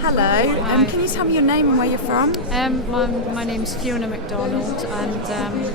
Hello. Can you tell me your name and where you're from? My name's Fiona MacDonald, and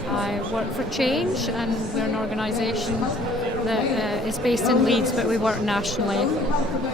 I work for Change, and we're an organisation that is based in Leeds, but we work nationally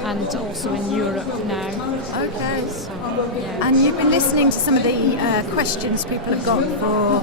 and also in Europe now. Okay. So, yeah. And you've been listening to some of the questions people have got for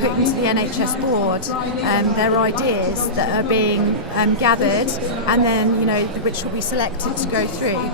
putting to the NHS board, their ideas that are being gathered, and then which will be selected to go through.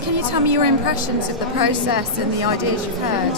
Can you tell me your impressions of the process and the ideas you've heard?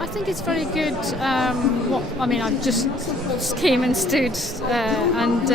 I think it's very good. I just came and stood, and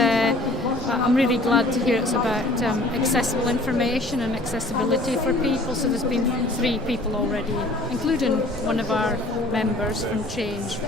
I'm really glad to hear it's about accessible information and accessibility for people. So there's been 3 people already, including one of our members from Change,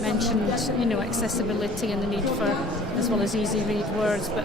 mentioned accessibility and the need for, as well as easy read words, but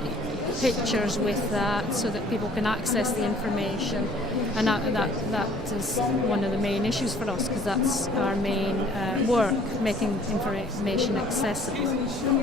pictures with that so that people can access the information. And that is one of the main issues for us, because that's our main work, making information accessible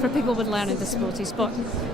for people with learning disabilities. But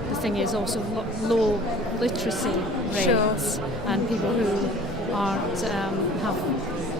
the thing is also low literacy rates, Sure. and people who aren't have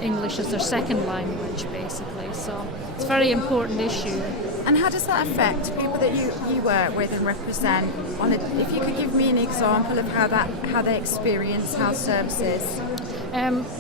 English as their second language, basically. So it's a very important issue. And how does that affect people that you work with and represent? If you could give me an example of how they experience health services.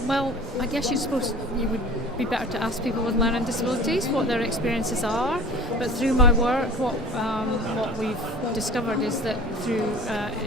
Well, I guess you would be better to ask people with learning disabilities what their experiences are. But through my work, what we've discovered is that through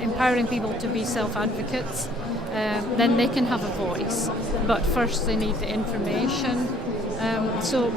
empowering people to be self-advocates, then they can have a voice. But first, they need the information.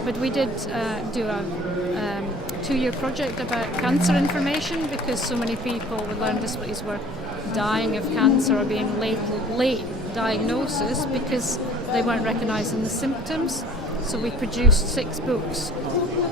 But we did do a 2-year project about cancer information, because so many people with learning disabilities were dying of cancer or being late diagnosis because they weren't recognising the symptoms. So we produced 6 books,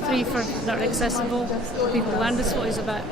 3 that are accessible for people with learning disabilities about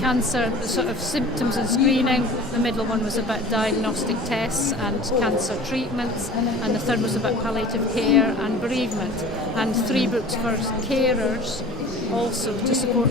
cancer, the sort of symptoms and screening. The middle one was about diagnostic tests and cancer treatments, and the third was about palliative care and bereavement, and 3 books for carers also, to support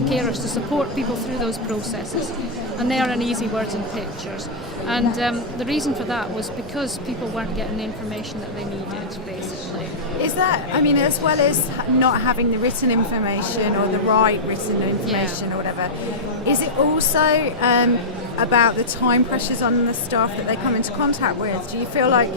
people through those processes. And they are in easy words and pictures. And the reason for that was because people weren't getting the information that they needed, basically. Is that, as well as not having the written information or the right written information or whatever, is it also about the time pressures on the staff that they come into contact with? Do you feel like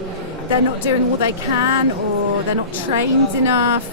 they're not doing all they can, or they're not trained enough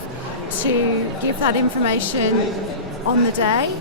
to give that information on the day?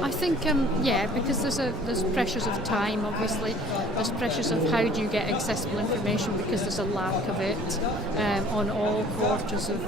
I think, because there's pressures of time, obviously. There's pressures of how do you get accessible information, because there's a lack of it on all quarters of,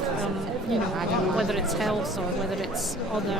whether it's health or whether it's other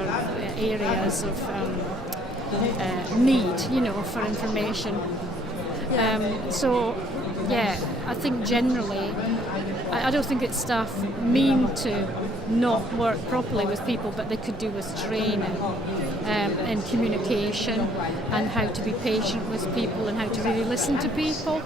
areas of need, for information. I think generally, I don't think it's staff mean to not work properly with people, but they could do with training and communication, and how to be patient with people and how to really listen to people.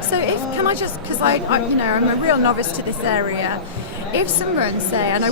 So because I'm a real novice to this area, if someone say, and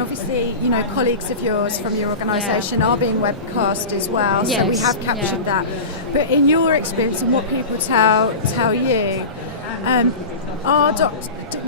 obviously, colleagues of yours from your organisation are being webcast as well, so we have captured that. But in your experience and what people tell you,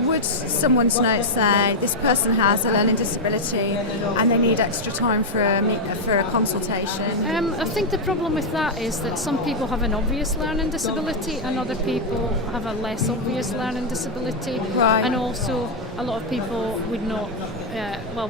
would someone's note say this person has a learning disability and they need extra time for a consultation? I think the problem with that is that some people have an obvious learning disability and other people have a less obvious learning disability. Right. And also a lot of people would not,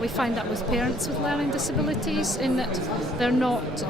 we find that with parents with learning disabilities, in that they're not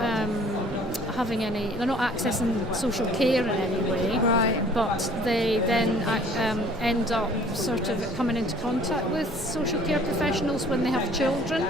they're not accessing social care in any way, right? But they then end up sort of coming into contact with social care professionals when they have children.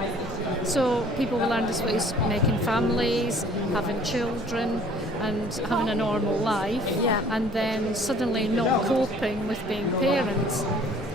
So people with learning disabilities making families, having children, and having a normal life, and then suddenly not coping with being parents,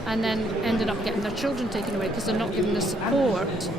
and then ending up getting their children taken away because they're not given the support,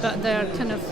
but they're kind of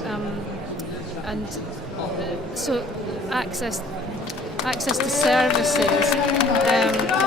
so access to services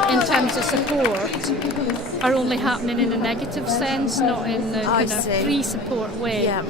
in terms of support are only happening in a negative sense, not in the kind of free support way. Yeah.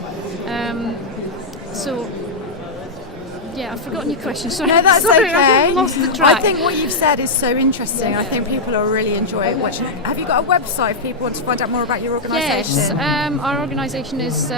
I've forgotten your question. Sorry. No, that's Sorry, okay. I've lost the track. I think what you've said is so interesting. I think people will really enjoy it. Have you got a website if people want to find out more about your organisation? Yes, our organisation is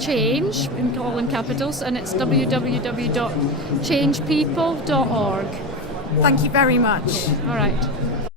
Change, all in capitals, and it's www.changepeople.org. Thank you very much. All right.